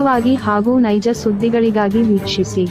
ನಿಖರವಾಗಿ ಹಾಗೂ ನೈಜ ಸುದ್ದಿಗಳಿಗಾಗಿ ವೀಕ್ಷಿಸಿ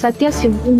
ಸತ್ಯ ಸುದ್ದಿ.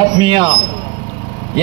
ಆತ್ಮೀಯ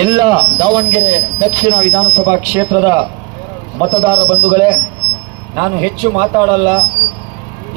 ಎಲ್ಲ ದಾವಣಗೆರೆ ದಕ್ಷಿಣ ವಿಧಾನಸಭಾ ಕ್ಷೇತ್ರದ ಮತದಾರ ಬಂಧುಗಳೇ, ನಾನು ಹೆಚ್ಚು ಮಾತಾಡಲ್ಲ.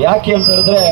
ಯಾಕೆ ಅಂತ ಹೇಳಿದ್ರೆ,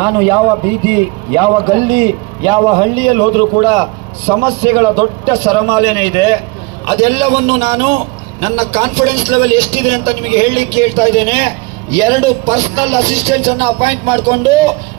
ನಾನು ಯಾವ ಬೀದಿ, ಯಾವ ಗಲ್ಲಿ, ಯಾವ ಹಳ್ಳಿಯಲ್ಲಿ ಹೋದರೂ ಕೂಡ ಸಮಸ್ಯೆಗಳ ದೊಡ್ಡ ಸರಮಾಲೆನೇ ಇದೆ. ಅದೆಲ್ಲವನ್ನು ನಾನು ನನ್ನ ಕಾನ್ಫಿಡೆನ್ಸ್ ಲೆವೆಲ್ ಎಷ್ಟಿದೆ ಅಂತ ನಿಮಗೆ ಹೇಳಲಿಕ್ಕೆ ಹೇಳ್ತಾ ಇದ್ದೇನೆ. 2 ಪರ್ಸನಲ್ ಅಸಿಸ್ಟೆಂಟ್ಸ್ ಅನ್ನು ಅಪಾಯಿಂಟ್ ಮಾಡಿಕೊಂಡು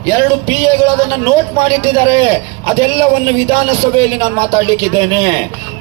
2 PA ಅದನ್ನು ನೋಟ್ ಮಾಡಿಟ್ಟಿದ್ದಾರೆ. ಅದೆಲ್ಲವನ್ನು ವಿಧಾನಸಭೆಯಲ್ಲಿ ನಾನು ಮಾತಾಡಲಿಕ್ಕಿದ್ದೇನೆ.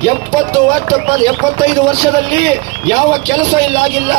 75 ವರ್ಷದಲ್ಲಿ ಯಾವ ಕೆಲಸ ಆಗಿಲ್ಲ,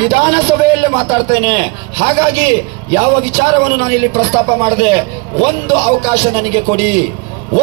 ವಿಧಾನಸಭೆಯಲ್ಲೇ ಮಾತಾಡ್ತೇನೆ. ಹಾಗಾಗಿ ಯಾವ ವಿಚಾರವನ್ನು ನಾನು ಇಲ್ಲಿ ಪ್ರಸ್ತಾಪ ಮಾಡಿದೆ, ಒಂದು ಅವಕಾಶ ನನಗೆ ಕೊಡಿ,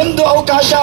ಒಂದು ಅವಕಾಶ.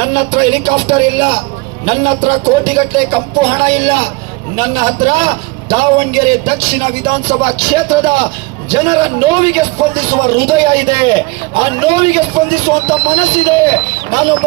ನನ್ನ ಹತ್ರ ಹೆಲಿಕಾಪ್ಟರ್ ಇಲ್ಲ, ನನ್ನ ಹತ್ರ ಕೋಟಿಗಟ್ಟಲೆ ಕಂಪು ಹಣ ಇಲ್ಲ, ನನ್ನ ಹತ್ರ ದಾವಣಗೆರೆ ದಕ್ಷಿಣ ವಿಧಾನಸಭಾ ಕ್ಷೇತ್ರದ ಜನರ ನೋವಿಗೆ ಸ್ಪಂದಿಸುವ ಹೃದಯ ಇದೆ, ಆ ನೋವಿಗೆ ಸ್ಪಂದಿಸುವಂತ ಮನಸ್ಸಿದೆ. ನಾನೊಬ್ಬ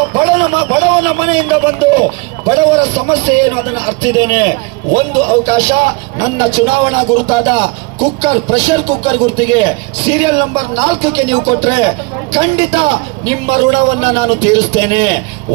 ಬಡವನ ಮನೆಯಿಂದ ಬಂದು ಬಡವರ ಸಮಸ್ಯೆ ಏನು ಅದನ್ನು ಅರ್ಥಿದ್ದೇನೆ. ಒಂದು ಅವಕಾಶ, ನನ್ನ ಚುನಾವಣಾ ಗುರುತಾದ ಪ್ರೆಷರ್ ಕುಕ್ಕರ್ ಗುರುತಿಗೆ ಸೀರಿಯಲ್ ನಂಬರ್ 4ಕ್ಕೆ ನೀವು ಕೊಟ್ರೆ ಖಂಡಿತ ನಿಮ್ಮ ಋಣವನ್ನ ನಾನು ತೀರಿಸ್ತೇನೆ.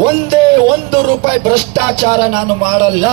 ಒಂದೇ ₹1 ಭ್ರಷ್ಟಾಚಾರ ನಾನು ಮಾಡಲ್ಲ,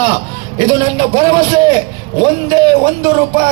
ಇದು ನನ್ನ ಭರವಸೆ. ಒಂದೇ ₹1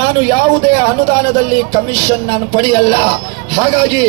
ನಾನು ಯಾವುದೇ ಅನುದಾನದಲ್ಲಿ ಕಮಿಷನ್ ನಾನು ಪಡೆಯಲ್ಲ. ಹಾಗಾಗಿ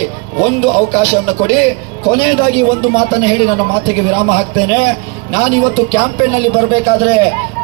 ಒಂದು ಅವಕಾಶವನ್ನು ಕೊಡಿ. ಕೊನೆಯದಾಗಿ ಒಂದು ಮಾತನ್ನು ಹೇಳಿ ನನ್ನ ಮಾತಿಗೆ ವಿರಾಮ ಹಾಕ್ತೇನೆ. ನಾನಿವತ್ತು ಕ್ಯಾಂಪೇನ್ನಲ್ಲಿ ಬರಬೇಕಾದ್ರೆ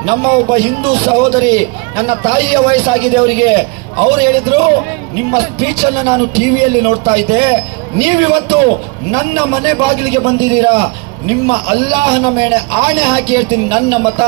ನಮ್ಮ ಒಬ್ಬ ಹಿಂದೂ ಸಹೋದರಿ, ನನ್ನ ತಾಯಿಯ ವಯಸ್ಸಾಗಿದೆ ಅವರಿಗೆ, ಅವ್ರು ಹೇಳಿದ್ರು, ನಿಮ್ಮ ಸ್ಪೀಚನ್ನು ನಾನು ಟಿವಿಯಲ್ಲಿ ನೋಡ್ತಾ ಇದ್ದೆ, ನೀವಿವತ್ತು ನನ್ನ ಮನೆ ಬಾಗಿಲಿಗೆ ಬಂದಿದ್ದೀರಾ, ನಿಮ್ಮ ಅಲ್ಲಾಹನ ಮೇಲೆ ಆಣೆ ಹಾಕಿ ಹೇಳ್ತೀನಿ, ನನ್ನ ಮತ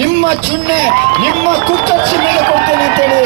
ನಿಮ್ಮ ಕುಕ್ಕರ್ ಚಿಹ್ನೆಗೆ ಕೊಡ್ತೇನೆ ಅಂತೇಳಿ.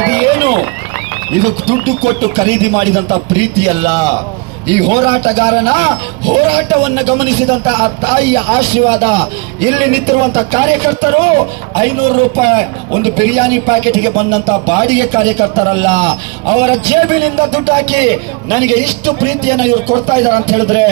ಇದು ಏನು? ಇದು ದುಡ್ಡು ಕೊಟ್ಟು ಖರೀದಿ ಮಾಡಿದಂತ ಪ್ರೀತಿ ಅಲ್ಲ. ಈ ಹೋರಾಟಗಾರನ ಹೋರಾಟವನ್ನು ಗಮನಿಸಿದಂತ ಆ ತಾಯಿಯ ಆಶೀರ್ವಾದ. ಇಲ್ಲಿ ನಿಂತಿರುವಂತ ಕಾರ್ಯಕರ್ತರು ₹500 ಒಂದು ಬಿರಿಯಾನಿ ಪ್ಯಾಕೆಟ್ಗೆ ಬಂದಂತ ಬಾಡಿಗೆ ಕಾರ್ಯಕರ್ತರಲ್ಲ. ಅವರ ಜೇಬಿನಿಂದ ದುಡ್ಡು ಹಾಕಿ ನನಗೆ ಇಷ್ಟು ಪ್ರೀತಿಯನ್ನು ಇವರು ಕೊಡ್ತಾ ಇದ್ದಾರೆ ಅಂತ ಹೇಳಿದ್ರೆ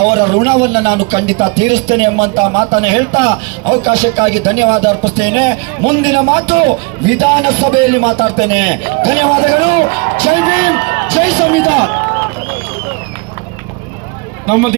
ಅವರ ಋಣವನ್ನು ನಾನು ಖಂಡಿತ ತೀರಿಸ್ತೇನೆ ಎಂಬಂತ ಮಾತನ್ನು ಹೇಳ್ತಾ ಅವಕಾಶಕ್ಕಾಗಿ ಧನ್ಯವಾದ ಅರ್ಪಿಸ್ತೇನೆ. ಮುಂದಿನ ಮಾತು ವಿಧಾನಸಭೆಯಲ್ಲಿ ಮಾತಾಡ್ತೇನೆ. ಧನ್ಯವಾದಗಳು. ಜೈ ಭೀಮ್, ಜೈ ಸಂವಿಧಾನ.